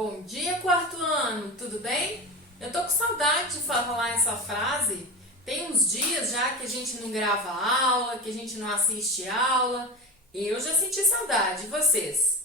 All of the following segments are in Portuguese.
Bom dia, quarto ano, tudo bem? Eu tô com saudade de falar essa frase. Tem uns dias já que a gente não grava aula, que a gente não assiste aula. Eu já senti saudade, e vocês?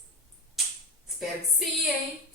Espero que sim, hein?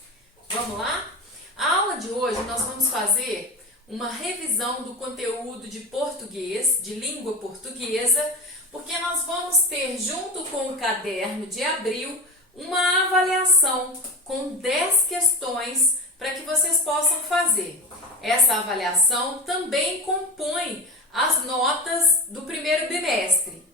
Vamos lá? A aula de hoje nós vamos fazer uma revisão do conteúdo de português, de língua portuguesa, porque nós vamos ter, junto com o caderno de abril, uma avaliação com 10 questões para que vocês possam fazer. Essa avaliação também compõe as notas do primeiro bimestre.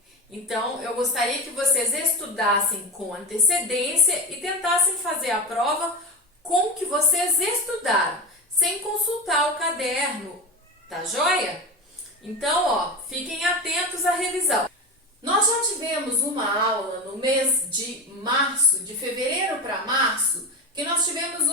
Então, eu gostaria que vocês estudassem com antecedência e tentassem fazer a prova com o que vocês estudaram, sem consultar o caderno, tá joia? Então, fiquem atentos à revisão. Nós já tivemos uma aula no mês de março, de fevereiro para março, que nós tivemos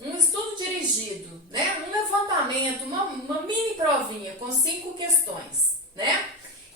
um estudo dirigido, né? Um levantamento, uma mini provinha com 5 questões, né?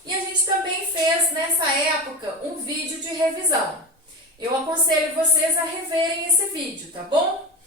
E a gente também fez nessa época um vídeo de revisão. Eu aconselho vocês a reverem esse vídeo, tá bom?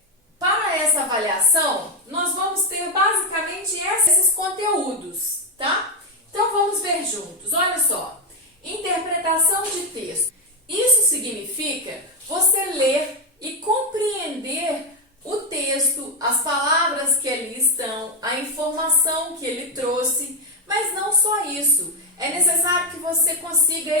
Para essa avaliação, nós vamos ter basicamente esses conteúdos, tá? Então vamos ver juntos, olha só, interpretação de texto. Isso significa você ler e compreender o texto, as palavras que ali estão, a informação que ele trouxe, mas não só isso. É necessário que você consiga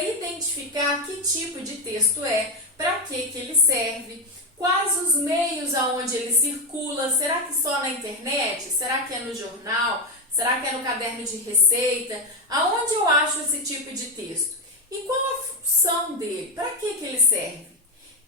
identificar que tipo de texto é, para que ele serve, quais os meios aonde ele circula, será que só na internet, será que é no jornal, será que é no caderno de receita? Aonde eu acho esse tipo de texto? E qual a função dele? Para que ele serve?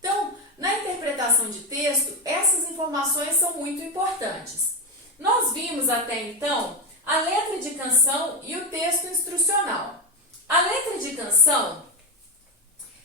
Então, na interpretação de texto, essas informações são muito importantes. Nós vimos até então a letra de canção e o texto instrucional. A letra de canção,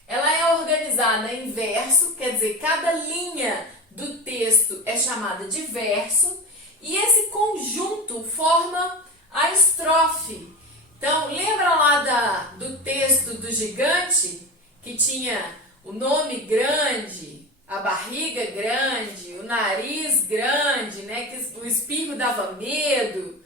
ela é organizada em verso, quer dizer, cada linha do texto é chamada de verso, e esse conjunto forma a estrofe. Então, lembra lá do texto do gigante, que tinha o nome grande, a barriga grande, o nariz grande, né, que o espirro dava medo?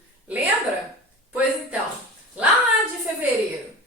Lembra? Pois então, lá de fevereiro,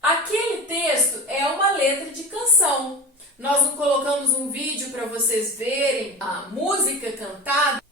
aquele texto é uma letra de canção. Nós não colocamos um vídeo para vocês verem a música cantada.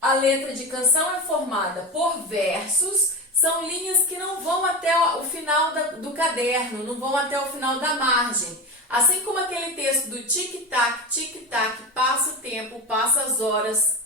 A letra de canção é formada por versos, são linhas que não vão até o final do caderno, não vão até o final da margem. Assim como aquele texto do tic-tac, passa o tempo, passa as horas.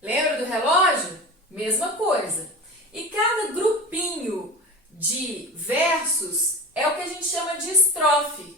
Lembra do relógio? Mesma coisa. E cada grupinho de versos é o que a gente chama de estrofe.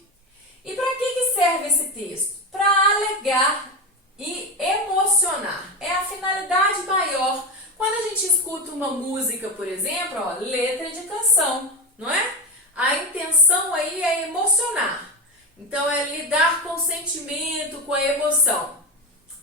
E para que serve esse texto? Para alegar e emocionar. É a finalidade maior. Quando a gente escuta uma música, por exemplo, letra de canção, não é? A intenção aí é emocionar. Então é lidar com o sentimento, com a emoção.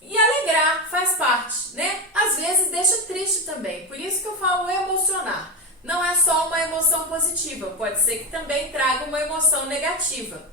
E alegrar faz parte, né? Às vezes deixa triste também. Por isso que eu falo emocionar. Não é só uma emoção positiva, pode ser que também traga uma emoção negativa,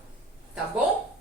tá bom?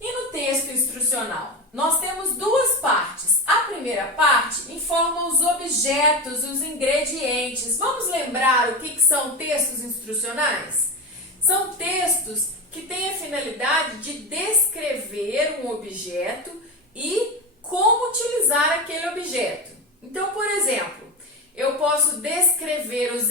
E no texto instrucional? Nós temos duas partes. A primeira parte informa os objetos, os ingredientes. Vamos lembrar o que são textos instrucionais? São textos que têm a finalidade de descrever um objeto e como utilizar aquele objeto. Então, por exemplo, eu posso descrever os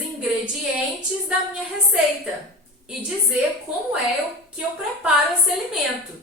ingredientes da minha receita e dizer como é que eu preparo esse alimento.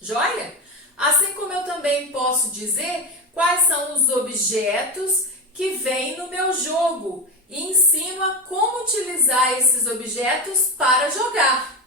Joia? Assim como eu também posso dizer quais são os objetos que vêm no meu jogo e ensino a como utilizar esses objetos para jogar.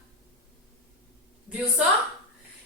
Viu só?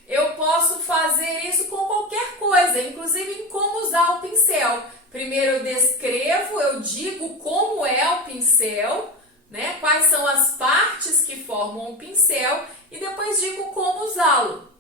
Eu posso fazer isso com qualquer coisa, inclusive em como usar o pincel. Primeiro eu descrevo, eu digo como é o pincel, né? Quais são as partes que formam o pincel e depois digo como usá-lo.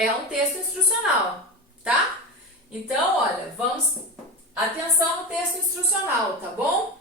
É um texto instrucional, tá? Então, olha, atenção no texto instrucional, tá bom?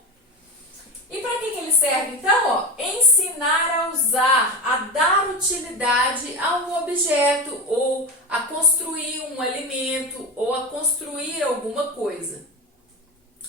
E para que ele serve então? Ó, ensinar a usar, a dar utilidade a um objeto ou a construir um alimento ou a construir alguma coisa.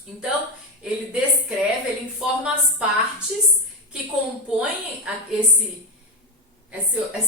Então, ele descreve, ele informa as partes que compõem esse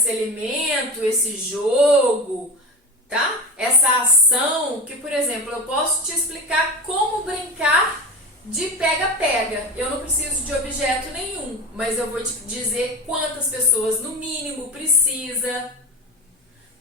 elemento, esse jogo, tá? Essa ação que, por exemplo, eu posso te explicar como brincar de pega-pega. Eu não preciso de objeto nenhum, mas eu vou te dizer quantas pessoas no mínimo precisa,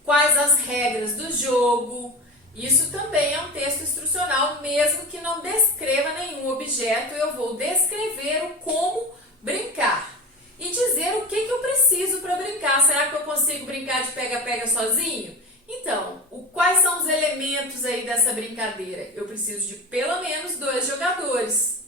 quais as regras do jogo. Isso também é um texto instrucional, mesmo que não descreva nenhum objeto, eu vou descrever o como brincar e dizer o que eu preciso para brincar. Será que eu consigo brincar de pega-pega sozinho? Então, quais são os elementos aí dessa brincadeira? Eu preciso de pelo menos 2 jogadores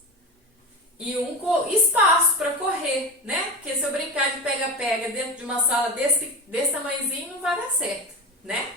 e um espaço para correr, né? Porque se eu brincar de pega-pega dentro de uma sala desse tamanhozinho, não vai dar certo, né?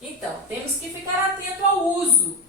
Então, temos que ficar atento ao uso,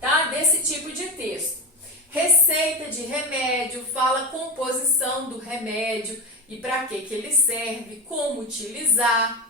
tá, desse tipo de texto. Receita de remédio, fala a composição do remédio e para que ele serve, como utilizar.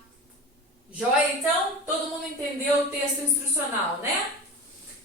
Joia? Então, todo mundo entendeu o texto instrucional, né?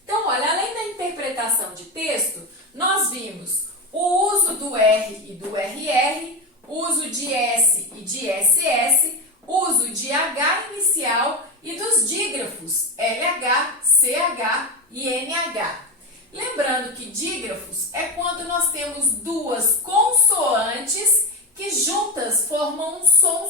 Então, olha, além da interpretação de texto, nós vimos o uso do R e do RR, uso de S e de SS, uso de H inicial e dos dígrafos LH, CH e NH. Lembrando que dígrafos é quando nós temos 2 consoantes que juntas formam um som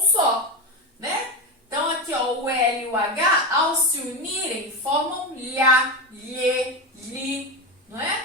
só, né? Então aqui ó, o L e o H, ao se unirem, formam lhá, lhê, li, não é?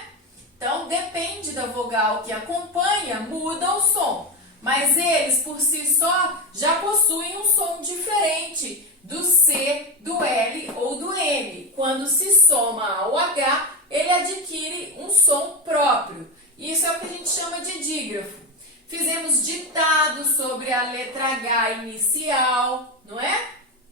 Então depende da vogal que acompanha, muda o som. Mas eles por si só já possuem um som diferente do C, do L ou do M. Quando se soma ao H, ele adquire um som próprio. Isso é o que a gente chama de dígrafo. Fizemos ditado sobre a letra H inicial, não é?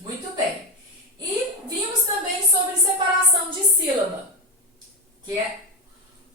Muito bem. E vimos também sobre separação de sílaba, que é,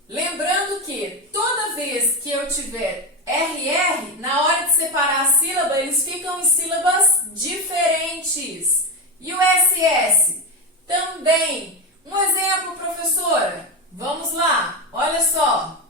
lembrando que toda vez que eu tiver RR, na hora de separar a sílaba, eles ficam em sílabas diferentes. E o SS também. Um exemplo, professora. Vamos lá, olha só.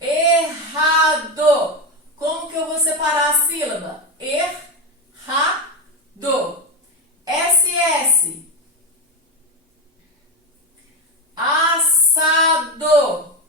Errado. Como que eu vou separar a sílaba? Errado. SS. Assado.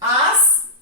Assado.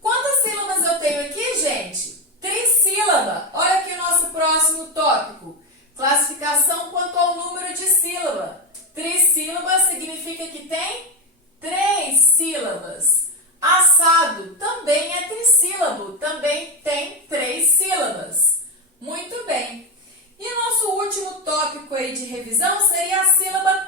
Quantas sílabas eu tenho aqui, gente? Trissílaba. Olha aqui o nosso próximo tópico. Classificação quanto ao número de sílaba. Trissílaba significa que tem 3 sílabas. Assado também é trissílabo, também tem 3 sílabas. Muito bem. E nosso último tópico aí de revisão seria a sílaba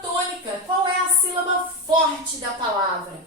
tônica. Qual é a sílaba forte da palavra?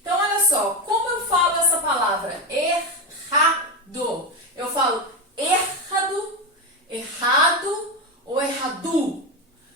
Então, olha só, como eu falo essa palavra? Errado. Eu falo errado, errado ou errado.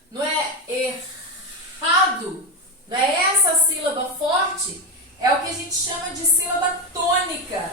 Não é errado. Não é essa sílaba forte? É o que a gente chama de sílaba tônica.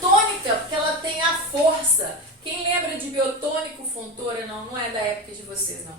Tônica porque ela tem a força. Quem lembra de biotônico, fontora? Não é da época de vocês, não.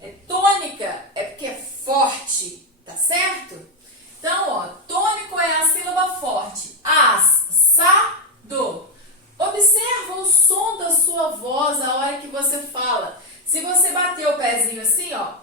É tônica é porque é forte, tá certo? Então, ó, tônico é a sílaba forte. Assado. Observa o som da sua voz a hora que você fala. Se você bater o pezinho assim, ó,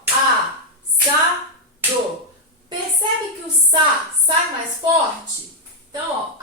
assado. Percebe que o sa sai mais forte? Então, ó,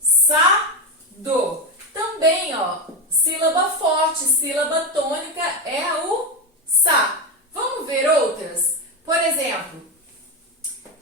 assado. Também, ó, sílaba forte, sílaba tônica é o sa. Vamos ver outras? Por exemplo,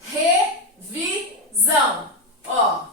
revisão. Ó,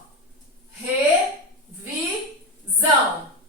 revisão.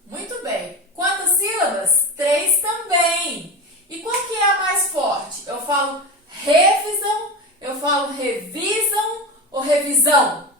Muito bem. Quantas sílabas? 3 também. E qual que é a mais forte? Eu falo revisão, eu falo revisam ou revisão.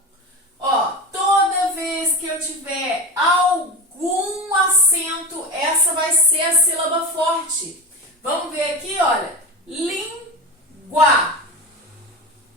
Ó, toda vez que eu tiver algum acento, essa vai ser a sílaba forte. Vamos ver aqui, olha. Língua.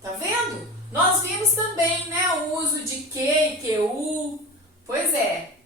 Tá vendo? Nós vimos também, né, o uso de que e QU. Pois é.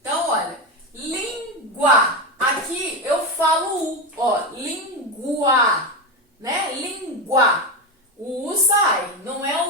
Então, olha, língua. Aqui eu falo U, ó, língua, né? Língua. O U sai, não é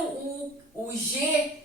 o G,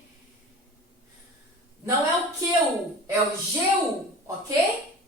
não é o QU, é o GU, ok?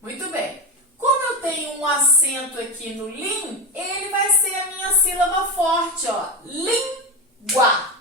Muito bem. Como eu tenho um acento aqui no LIM, ele vai ser a minha sílaba forte, ó, língua.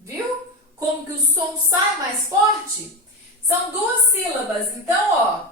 Viu? Como que o som sai mais forte? São duas sílabas, então, ó,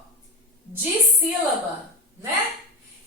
dissílaba, né?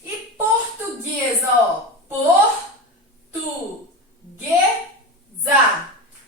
E portuguesa, ó, portuguesa.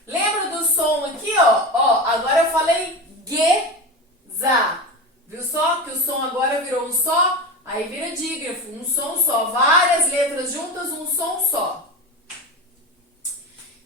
Lembra do som aqui, ó? Ó, agora eu falei gueza. Viu só que o som agora virou um só? Aí vira dígrafo, um som só. Várias letras juntas, um som só.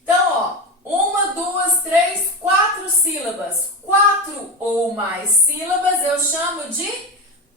Então, ó, 1, 2, 3, 4 sílabas. 4 ou mais sílabas eu chamo de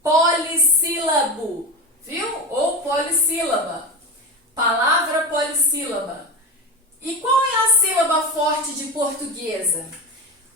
polissílabo, viu? Ou polissílaba. Palavra polissílaba. E qual é a sílaba forte de portuguesa?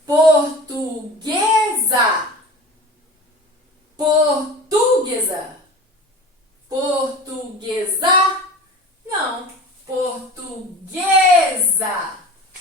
Portuguesa. Portuguesa. Portuguesa. Não. Portuguesa.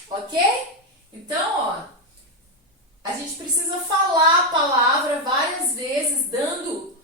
Ok? Então, ó, a gente precisa falar a palavra várias vezes, dando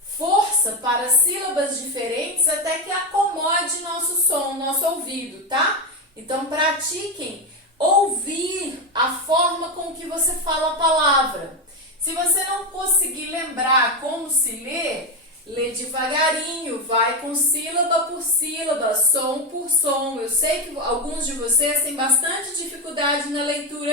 força para sílabas diferentes até que acomode nosso som, nosso ouvido, tá? Então, pratiquem ouvir a forma com que você fala a palavra. Se você não conseguir lembrar como se lê, lê devagarinho, vai com sílaba por sílaba, som por som. Eu sei que alguns de vocês têm bastante dificuldade na leitura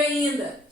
ainda.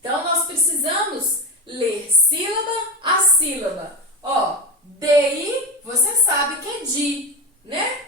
Então, nós precisamos ler sílaba a sílaba. Ó, DI, você sabe que é di, né?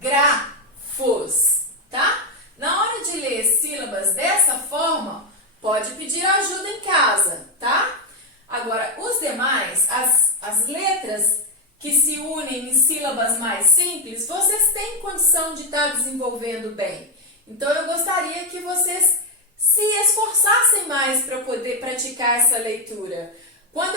Grafos, tá? Na hora de ler sílabas dessa forma, pode pedir ajuda em casa, tá? Agora, os demais, as letras que se unem em sílabas mais simples, vocês têm condição de estar desenvolvendo bem. Então, eu gostaria que vocês se esforçassem mais para poder praticar essa leitura. Quando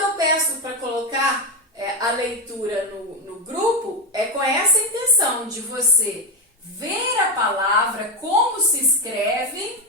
eu peço para colocar a leitura no grupo, é com essa intenção de você ver a palavra, como se escreve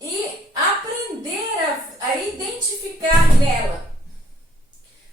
e aprender a identificar nela.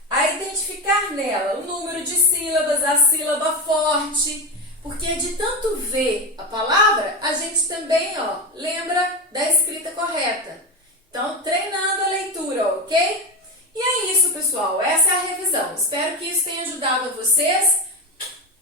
A identificar nela o número de sílabas, a sílaba forte, porque de tanto ver a palavra, a gente também, ó, lembra da escrita correta. Então, treinando a leitura, ok? E é isso, pessoal. Essa é a revisão. Espero que isso tenha ajudado a vocês.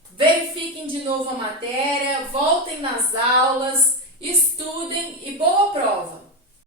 Verifiquem de novo a matéria, voltem nas aulas, estudem e boa prova!